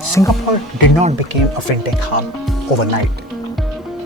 Singapore did not become a fintech hub overnight.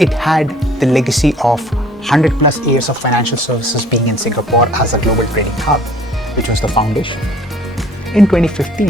It had the legacy of 100 plus years of financial services being in Singapore as a global trading hub, which was the foundation. In 2015,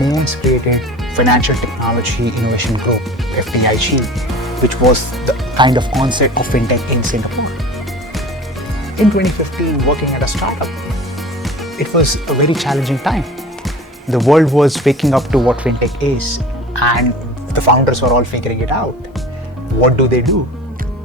MAS created Financial Technology Innovation Group, FTIG, which was the kind of concept of fintech in Singapore. In 2015, working at a startup, it was a very challenging time. The world was waking up to what fintech is, and the founders were all figuring it out. What do they do?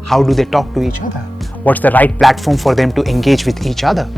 How do they talk to each other? What's the right platform for them to engage with each other?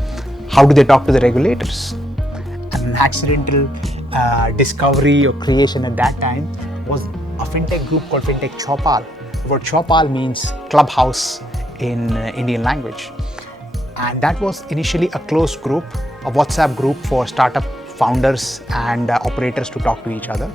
How do they talk to the regulators? An accidental discovery or creation at that time was a fintech group called Fintech Chopal. The word Chopal means clubhouse in Indian language. And that was initially a closed group, a WhatsApp group for startup founders and operators to talk to each other.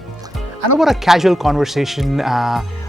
And over a casual conversation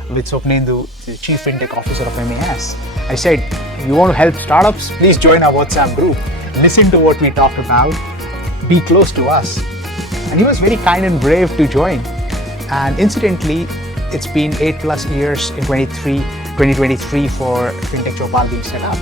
with Swapnendu, the Chief Fintech Officer of MAS, I said, you want to help startups? Please join our WhatsApp group. Listen to what we talk about. Be close to us. And he was very kind and brave to join. And incidentally, it's been 8 plus years in 2023 for Fintech Chopal being set up.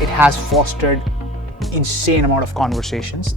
It has fostered insane amount of conversations,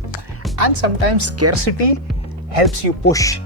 and sometimes scarcity helps you push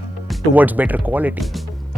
towards better quality.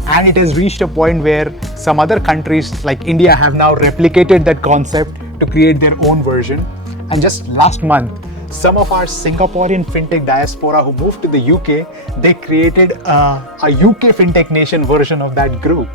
And it has reached a point where some other countries like India have now replicated that concept to create their own version. And just last month, some of our Singaporean fintech diaspora who moved to the UK, they created a UK Fintech Nation version of that group.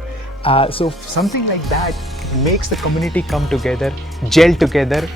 So something like that makes the community come together, gel together,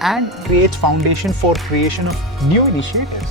and creates foundation for creation of new initiatives.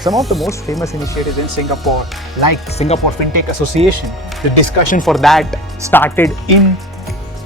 Some of the most famous initiatives in Singapore, like Singapore Fintech Association, the discussion for that started in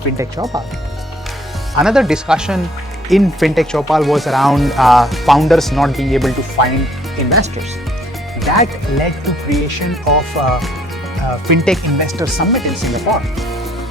Fintech Chopal. Another discussion in Fintech Chopal was around founders not being able to find investors. That led to creation of Fintech Investor Summit in Singapore.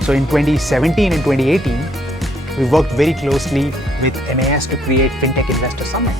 So in 2017 and 2018, we worked very closely with MAS to create Fintech Investor Summit.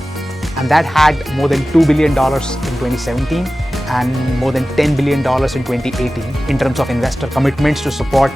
And that had more than $2 billion in 2017 and more than $10 billion in 2018 in terms of investor commitments to support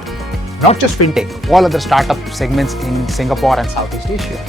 not just fintech, all other startup segments in Singapore and Southeast Asia.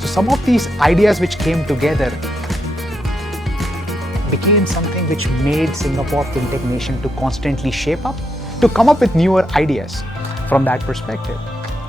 So some of these ideas which came together became something which made Singapore Fintech Nation to constantly shape up, to come up with newer ideas from that perspective.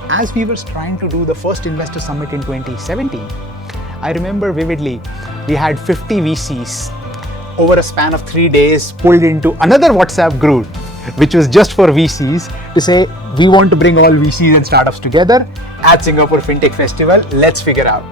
As we were trying to do the first investor summit in 2017, I remember vividly, we had 50 VCs over a span of 3 days pulled into another WhatsApp group, which was just for VCs, to say, we want to bring all VCs and startups together at Singapore Fintech Festival, let's figure out.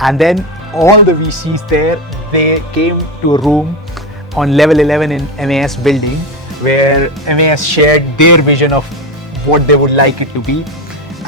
And then all the VCs there, they came to a room on level 11 in MAS building, where MAS shared their vision of what they would like it to be.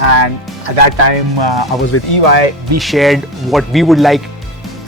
And at that time, I was with EY, we shared what we would like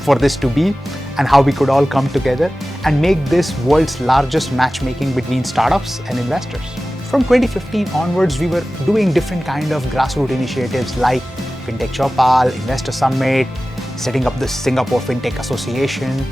for this to be and how we could all come together and make this world's largest matchmaking between startups and investors. From 2015 onwards, we were doing different kind of grassroots initiatives like Fintech Chopal, Investor Summit, setting up the Singapore Fintech Association.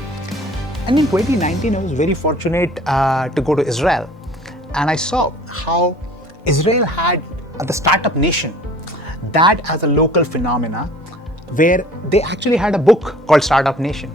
And in 2019, I was very fortunate to go to Israel. And I saw how Israel had the Startup Nation, that as a local phenomena, where they actually had a book called Startup Nation.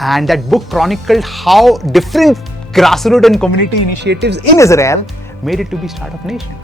And that book chronicled how different grassroots and community initiatives in Israel made it to be Startup Nation.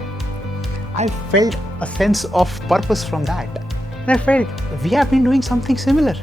I felt a sense of purpose from that. And I felt we have been doing something similar.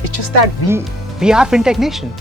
It's just that we are Fintech Nation.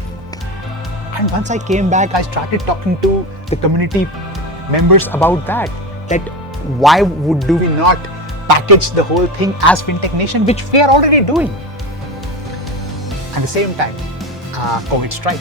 And once I came back, I started talking to the community members about that why do we not package the whole thing as Fintech Nation, which we are already doing. At the same time, COVID struck.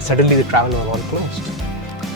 Suddenly the travel was all closed.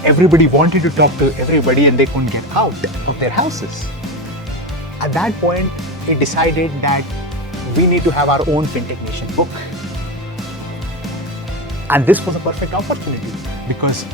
Everybody wanted to talk to everybody and they couldn't get out of their houses. At that point, we decided that we need to have our own Fintech Nation book. And this was a perfect opportunity because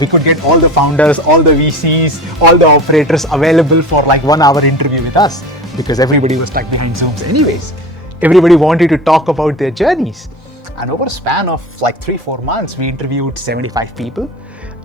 we could get all the founders, all the VCs, all the operators available for like 1 hour interview with us because everybody was stuck behind Zooms anyways. Everybody wanted to talk about their journeys. And over a span of like 3-4 months, we interviewed 75 people.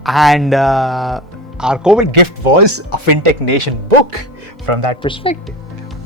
And our COVID gift was a Fintech Nation book from that perspective.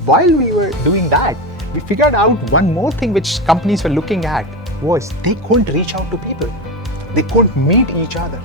While we were doing that, we figured out one more thing which companies were looking at was they couldn't reach out to people. They couldn't meet each other.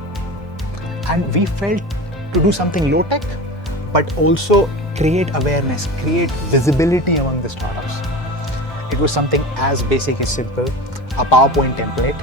And we felt to do something low tech, but also create awareness, create visibility among the startups. It was something as basic as simple, a PowerPoint template,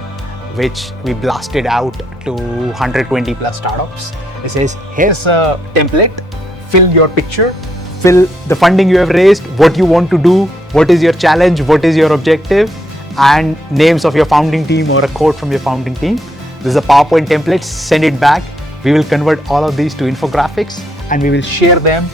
which we blasted out to 120 plus startups. It says, here's a template, fill your picture, fill the funding you have raised, what you want to do, what is your challenge, what is your objective, and names of your founding team or a quote from your founding team. This is a PowerPoint template, send it back. We will convert all of these to infographics and we will share them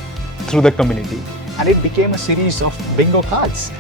through the community. And it became a series of bingo cards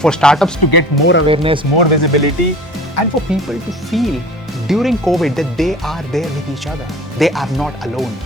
for startups to get more awareness, more visibility, and for people to feel during COVID that they are there with each other. They are not alone.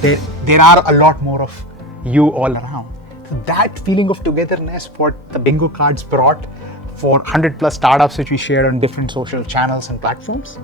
There are a lot more of you all around. So that feeling of togetherness, what the bingo cards brought for 100 plus startups which we shared on different social channels and platforms.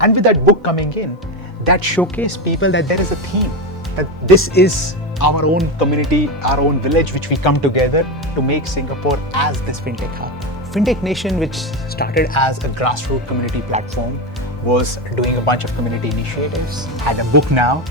And with that book coming in, that showcased people that there is a theme, that this is our own community, our own village, which we come together to make Singapore as this fintech hub. Fintech Nation, which started as a grassroots community platform, was doing a bunch of community initiatives, had a book now,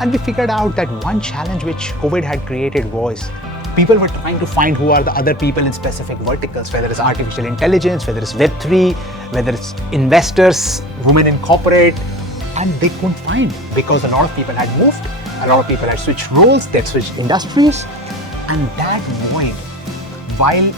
and we figured out that one challenge which COVID had created was people were trying to find who are the other people in specific verticals, whether it's artificial intelligence, whether it's Web3, whether it's investors, women in corporate, and they couldn't find because a lot of people had moved, a lot of people had switched roles, they had switched industries, and that void, while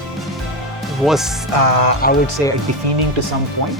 was, I would say, defining to some point,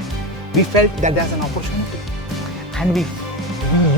we felt that there's an opportunity. And we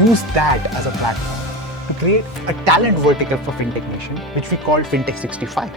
used that as a platform to create a talent vertical for Fintech Nation, which we called Fintech 65.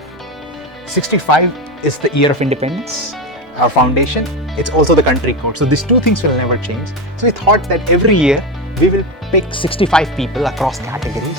65 is the year of independence, our foundation. It's also the country code. So these two things will never change. So we thought that every year we will pick 65 people across categories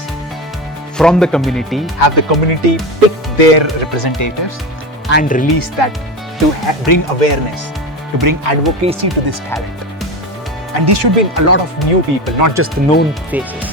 from the community, have the community pick their representatives and release that to bring awareness, to bring advocacy to this talent. And these should be a lot of new people, not just the known faces.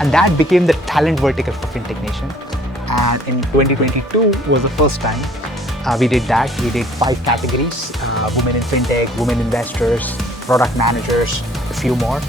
And that became the talent vertical for Fintech Nation. And in 2022 was the first time we did that. We did 5 categories, women in fintech, women investors, product managers, a few more.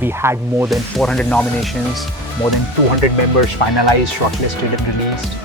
We had more than 400 nominations, more than 200 members finalized, shortlisted and released.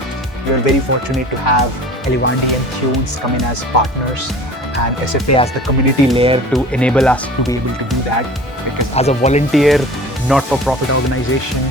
We were very fortunate to have Elivandi and Tunes come in as partners and SFA as the community layer to enable us to be able to do that. Because as a volunteer, not-for-profit organization,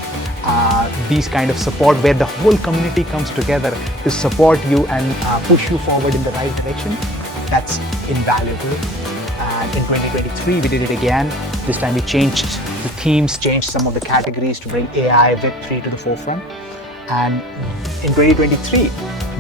these kind of support where the whole community comes together to support you and push you forward in the right direction, that's invaluable. And in 2023, we did it again. This time we changed the themes, changed some of the categories to bring AI, Web3 to the forefront. And in 2023,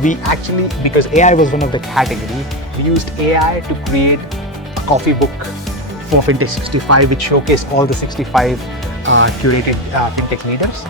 we actually, because AI was one of the categories, we used AI to create a coffee book for Fintech 65, which showcased all the 65 curated fintech leaders.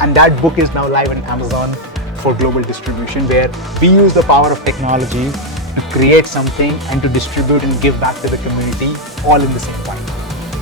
And that book is now live on Amazon for global distribution, where we use the power of technology to create something and to distribute and give back to the community all in the same time.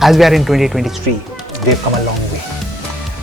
As we are in 2023, we've come a long way.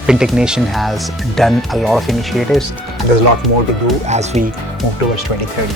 Fintech Nation has done a lot of initiatives and there's a lot more to do as we move towards 2030.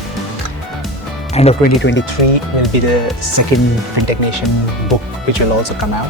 End of 2023 will be the second Fintech Nation book, which will also come out.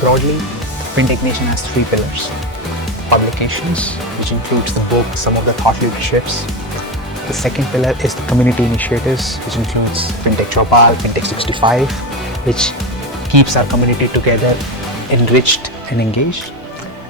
Broadly, Fintech Nation has 3 pillars. Publications, which includes the book, some of the thought leaderships. The second pillar is the community initiatives, which includes Fintech Chopal, Fintech 65, which keeps our community together, enriched and engaged.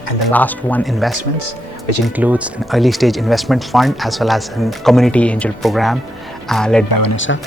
And the last one, investments, which includes an early stage investment fund as well as a community angel program led by Vanessa.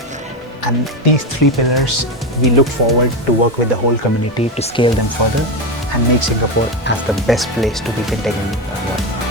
And these 3 pillars, we look forward to work with the whole community to scale them further and make Singapore as the best place to be fintech in the world.